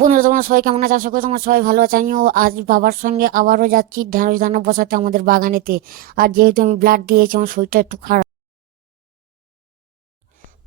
বন্ধুরা, তোমরা সবাই কেমন আছো? আশা করি তোমরা সবাই ভালো আছো। আমিও আজ বাবার সঙ্গে আবারও যাচ্ছি ঢ্যাঁড়স দানা বসাতে আমাদের বাগানেতে। আর যেহেতু আমি ব্লাড দিয়েছি, আমার শরীরটা একটু খারাপ,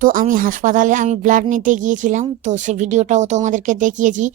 তো আমি হাসপাতালে ব্লাড নিতে গিয়েছিলাম। তো সে ভিডিওটাও তোমাদেরকে দেখিয়েছি।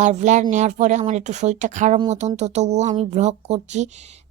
আর ব্লাড নেওয়ার পরে আমার একটু শরীরটা খারাপ মতন, তো তবুও আমি ব্লগ করছি।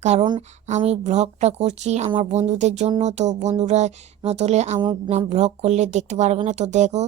কারণ আমি ব্লগটা করছি আমার বন্ধুদের জন্য। তো বন্ধুরা নতলে আমার ব্লগ করলে দেখতে পারবে না। তো দেখো,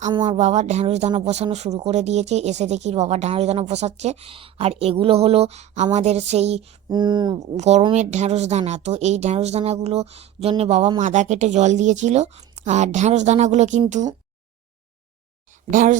আমার বাবা ঢ্যাঁড়স দানা বসানো শুরু করে দিয়েছে। এসে দেখি বাবা ঢ্যাঁড়স দানা বসাচ্ছে। আর এগুলো হলো আমাদের সেই গরমের ঢ্যাঁড়স দানা। তো এই ঢ্যাঁড়স দানাগুলো জন্য বাবা মাদা কেটে জল দিয়েছিল। আর ঢ্যাঁড়স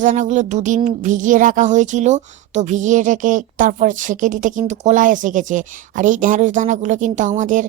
দানাগুলো দুদিন ভিজিয়ে রাখা হয়েছিল। তো ভিজিয়ে রেখে তারপর সেঁকে দিতে কিন্তু কলা এসে গেছে। আর এই ঢ্যাঁড়স দানাগুলো কিন্তু আমাদের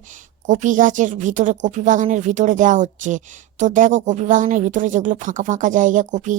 কপি গাছের ভিতরে, কপি বাগানের ভিতরে দেওয়া হচ্ছে। তো দেখো, কপি বাগানের ভিতরে যেগুলো ফাঁকা ফাঁকা জায়গা, কপি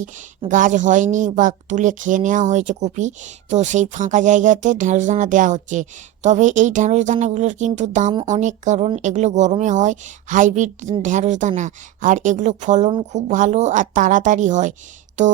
গাছ হয়নি বা তুলে খেয়ে নেওয়া হয়েছে কপি, তো সেই ফাঁকা জায়গাতে ঢ্যাঁড়স দানা দেওয়া হচ্ছে। তবে এই ঢ্যাঁড়স দানাগুলোর কিন্তু দাম অনেক, কারণ এগুলো গরমে হয়, হাইব্রিড ঢ্যাঁড়স দানা। আর এগুলো ফলন খুব ভালো আর তাড়াতাড়ি হয়। তো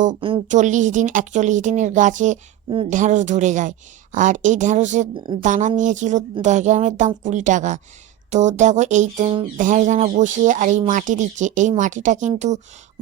40 দিন 41 দিনের গাছে ঢ্যাঁড়স ধরে যায়। আর এই ঢ্যাঁড়সের দানা নিয়েছিল 10 গ্রামের দাম 20 টাকা। তো দেখো, এই ঢ্যাঁড়স দানা বসিয়ে আর এই মাটি দিচ্ছে। এই মাটিটা কিন্তু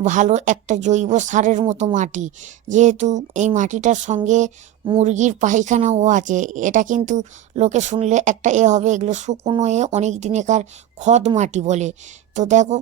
ভালো একটা জৈব সারের মতো মাটি। যেহেতু এই মাটিটার সঙ্গে মুরগির পায়খানাও আছে, এটা কিন্তু লোকে শুনলে একটা হবে, এগুলো শুকনো অনেক দিনেকার খদ মাটি বলে। তো দেখো,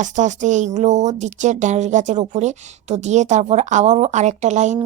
আস্তে আস্তে এইগুলোও দিচ্ছে ঢ্যাঁড়স গাছের ওপরে। তো দিয়ে তারপর আবারও আরেকটা লাইন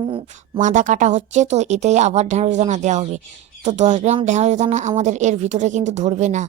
মাদা কাটা হচ্ছে। তো এতেই আবার ঢ্যাঁড়স দানা দেওয়া হবে। তো 10 গ্রাম ঢ্যাঁড়স দানা আমাদের এর ভিতরে কিন্তু ধরবে না,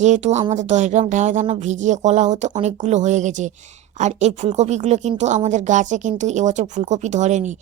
যেহেতু আমাদের 10 গ্রাম ঢ্যাঁড়স দানা ভিজিয়ে কলা হতে অনেকগুলো হয়ে গেছে। আর এই ফুলকপিগুলো কিন্তু আমাদের গাছে কিন্তু এবছর ফুলকপি ধরেনি।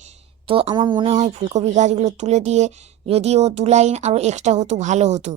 তো আমার মনে হয় ফুলকপি গাছগুলো তুলে দিয়ে যদিও 2 লাইন আরও এক্সট্রা হতো ভালো হতো।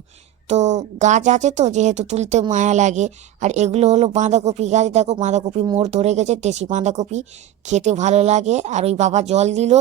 তো গাছ আছে তো, যেহেতু তুলতে মায়া লাগে। আর এগুলো হলো বাঁধাকপি গাছ। দেখো, বাঁধাকপি মোড় ধরে গেছে, দেশি বাঁধাকপি, খেতে ভালো লাগে। আর ওই বাবা জল দিল,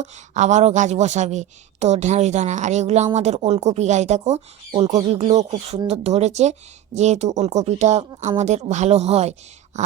আবারও গাছ বসাবে। তো ঢ্যাঁড়স দানা। আর এগুলো আমাদের ওলকপি গাছ। দেখো, ওলকপিগুলোও খুব সুন্দর ধরেছে, যেহেতু ওলকপিটা আমাদের ভালো হয়।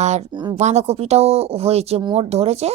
আর বাঁধাকপিটাও হয়েছে, মোট ধরেছে,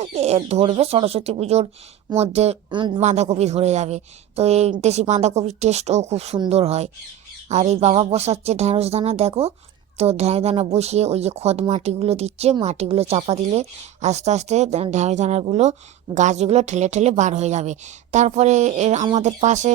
ধরবে সরস্বতী পুজোর মধ্যে। বাঁধাকপি ধরে যাবে। তো এই দেশি বাঁধাকপির টেস্টও খুব সুন্দর হয়। আর এই বাবা বসাচ্ছে ঢ্যাঁড়স দানা। দেখো, তো ঢ্যাঁড়স দানা বসিয়ে ওই যে খদ মাটিগুলো দিচ্ছে, মাটিগুলো চাপা দিলে আস্তে আস্তে ঢ্যাঁড়স দানাগুলো, গাছগুলো ঠেলে ঠেলে বার হয়ে যাবে। তারপরে আমাদের পাশে,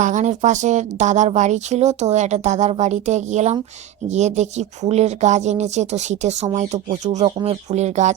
বাগানের পাশে দাদার বাড়ি ছিল। তো একটা দাদার বাড়িতে গেলাম, গিয়ে দেখি ফুলের গাছ এনেছে। তো শীতের সময় তো প্রচুর রকমের ফুলের গাছ।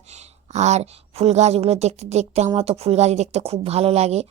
আর ফুল গাছগুলো দেখতে দেখতে, আমার তো ফুল গাছ দেখতে খুব ভালো লাগে।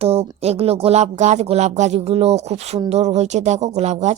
তো এগুলো গোলাপ গাছ, গোলাপ গাছগুলো খুব সুন্দর হয়েছে। দেখো, গোলাপ গাছ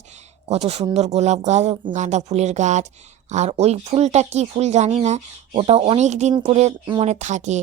কত সুন্দর, গোলাপ গাছ, গাঁদা ফুলের গাছ। আর ওই ফুলটা কি ফুল জানি না, ওটা অনেক দিন করে মানে থাকে।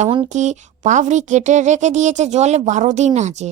এমনকি পাপড়ি কেটে রেখে দিয়েছে জলে, 12 দিন আছে।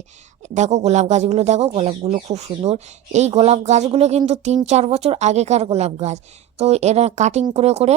দেখো গোলাপ গাছগুলো, দেখো গোলাপগুলো খুব সুন্দর। এই গোলাপ গাছগুলো কিন্তু 3-4 বছর আগেকার গোলাপ গাছ। তো এরা কাটিং করে করে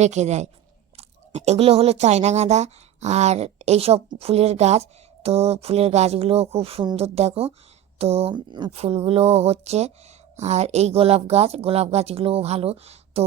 রেখে দেয়। এগুলো হলো চায়না গাঁদা আর এইসব ফুলের গাছ। তো ফুলের গাছগুলো খুব সুন্দর, দেখো। তো ফুলগুলো হচ্ছে। আর এই গোলাপ গাছ, গোলাপ গাছগুলোও ভালো। তো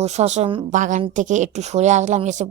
বাগান থেকে একটু সরে আসলাম, এসে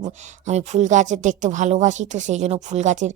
আমি ফুল গাছের দেখতে ভালোবাসি, তো সেই জন্য ফুল গাছের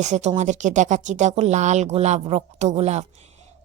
এসে তোমাদেরকে দেখাচ্ছি। দেখো, লাল গোলাপ, রক্ত গোলাপ।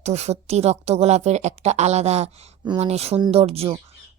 তো সত্যি রক্ত গোলাপের একটা আলাদা মানে সৌন্দর্য।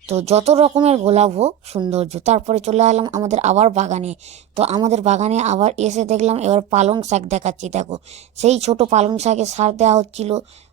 তো যত রকমের গোলাপ হোক, সৌন্দর্য। তারপরে চলে এলাম আমাদের আবার বাগানে। তো আমাদের বাগানে আবার এসে দেখলাম এবার পালং শাক দেখাচ্ছি। দেখো, সেই ছোট পালং শাকে সার দেওয়া হচ্ছিল,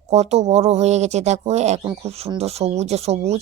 কত বড় হয়ে গেছে দেখো, এখন খুব সুন্দর সবুজে সবুজ।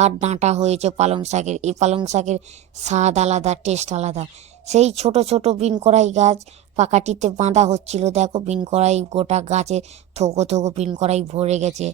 আর ডাঁটা হয়েছে পালং শাকের। এই পালং শাকের স্বাদ আলাদা, টেস্ট আলাদা। সেই ছোট ছোট বিন কড়াই গাছ পাকাটিতে বাঁধা হচ্ছিল। দেখো, বিন কড়াই গোটা গাছে থোকো থোকো বিন কড়াই ভরে গেছে।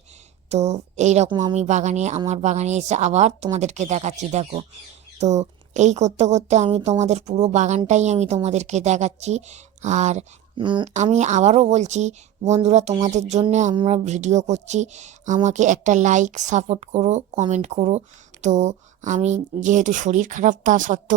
তো এই রকম আমি বাগানে, আমার বাগানে এসে আবার তোমাদেরকে দেখাচ্ছি। দেখো, তো এই করতে করতে আমি তোমাদের পুরো বাগানটাই আমি তোমাদেরকে দেখাচ্ছি। আর আমি আবারও বলছি, বন্ধুরা, তোমাদের জন্য আমরা ভিডিও করছি, আমাকে একটা লাইক সাপোর্ট করো, কমেন্ট করো। তো আমি যেহেতু শরীর খারাপ তা সত্ত্বেও